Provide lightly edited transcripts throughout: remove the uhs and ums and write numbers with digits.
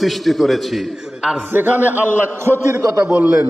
সৃষ্টি করেছি। আর যেখানে আল্লাহ ক্ষতির কথা বললেন,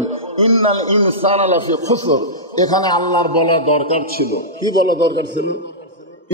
ইন্নাল ইনসানা লাফি খুসর, এখানে আল্লাহর বলা দরকার ছিল, কি বলা দরকার ছিল?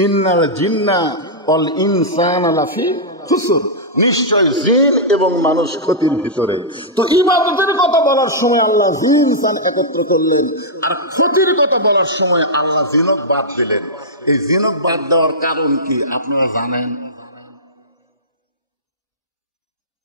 ইন্নাল জিন্না ওয়াল ইনসানা লাফি খুসর, নিশ্চয় জিন এবং মানুষ ক্ষতির ভিতরে। তো ইবাদতের কথা বলার সময় আল্লাহ জিন ইনসান একত্র করলেন, আর ক্ষতির কথা বলার সময় আল্লাহ জিনক বাদ দিলেন। এই জিনক বাদ দেওয়ার কারণ কি আপনারা জানেন?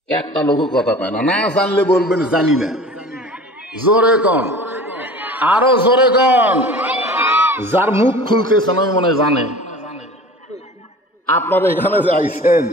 একটা লোক কথা পায় না, না জানলে বলবেন জানি না। জোরে কন, আরো জোরে কন। যার মুখ খুলতেছেন আমি মনে জানে। আপনারা এখানে যে আইছেন,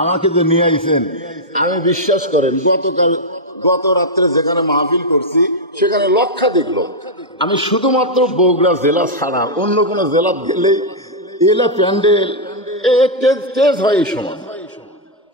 আমাকে যে নিয়ে আইছেন, আমি বিশ্বাস করেন গত রাত্রে যেখানে মাহফিল করছি সেখানে লক্ষাধিক লোক। আমি শুধুমাত্র বগুড়া জেলা ছাড়া অন্য কোনো জেলা গেলেই এলা প্যান্ডেল তেজ হয় এই সময়।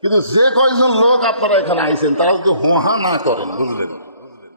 কিন্তু যে কয়েকজন লোক আপনারা এখানে আইছেন তারা যদি হোহা না করেন, বুঝলেন,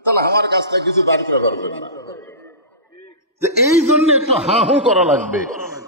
তাহলে আমার কাছ থেকে কিছু বাড়ি করা পারবেন না। এই জন্য একটু হা হু করা লাগবে।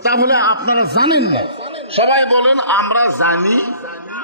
তাহলে আপনারা জানেন না, সবাই বলেন আমরা জানি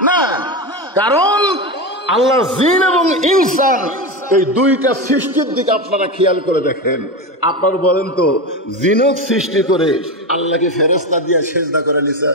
না। কারণ আল্লাহ জিন এবং ইনসান এই দুইটা সৃষ্টির দিকে আপনারা খেয়াল করে দেখেন। আপনারা বলেন তো, জিনক সৃষ্টি করে আল্লাহকে ফেরেশতা দিয়ে সেজদা করে নিছে,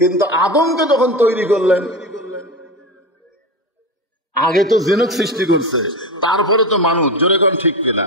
কিন্তু আদমকে যখন তৈরি করলেন, আগে তো জিনক সৃষ্টি করছে, তারপরে তো মানুষ। জোরে কোন ঠিক কিনা?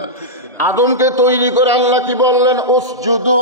আদমকে তৈরি করে আল্লাহ কি বললেন? উসজুদু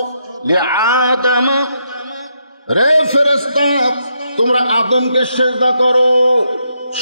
লিআদম, রে ফেরেশতা তোমরা আদমকে সেজদা করো।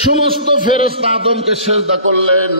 সমস্ত ফেরেশতা আদমকে সেজদা করলেন,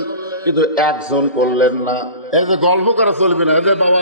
কিন্তু একজন করলেন না। এই যে গল্প করা চলবে না, যে বাবা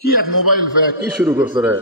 কি এক মোবাইল কি শুরু করছে রে।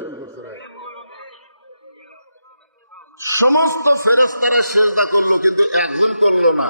সমস্ত ফেরেশতারা সেজদা করলো, কিন্তু একজন করলো না।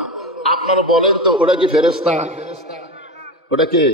আপনারা বলেন তো, ওটা কি ফেরেশতা? ওটা কে?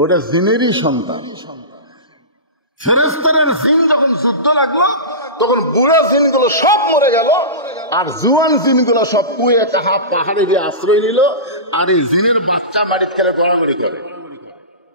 ওটা জিনেরই সন্তান। ফেরেশতাদের জিন যখন যুদ্ধ লাগলো, তখন বুড়া জিনগুলো সব মরে গেল, আর জুয়ান জিনগুলো সব কুয়ে একটা হাত পাহাড়ে দিয়ে আশ্রয় নিল। আর এই জিনের বাচ্চা মাটিতে খেলে গড়াগড়ি করে,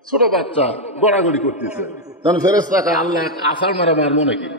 ছোট বাচ্চা গড়াগড়ি করতেছে। তখন ফেরেশতাকে আল্লাহ আসার মারা মারবো নাকি?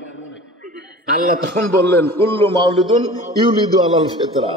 আল্লাহ তখন বললেন, কুল্লু মাউলিদুন ইউলিদু আলাল ফিতরা,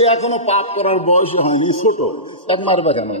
এ এখনো পাপ করার বয়স হয়নি, ছোট, তার মারবা কেন?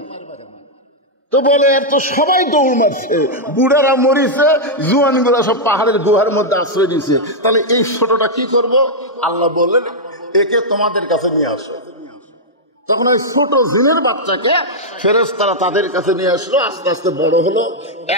তো বলে, এর তো সবাই দৌড় মারছে, বুড়ারা মরিছে, জুয়ান গুলা সব পাহাড়ের গুহার মধ্যে আশ্রয় দিয়েছে, তাহলে এই ছোটটা কি করব? আল্লাহ বললেন, একে তোমাদের কাছে নিয়ে আসো। তখন ওই ছোট জিনের বাচ্চাকে ফেরেশতারা তাদের কাছে নিয়ে আসলো। আস্তে আস্তে বড় হলো।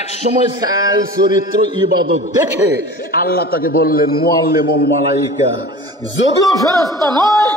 এক সময় চরিত্র ইবাদত দেখে আল্লাহ তাকে বললেন মুআল্লিমুল মালাইকা, যদিও ফেরেশতা নয়,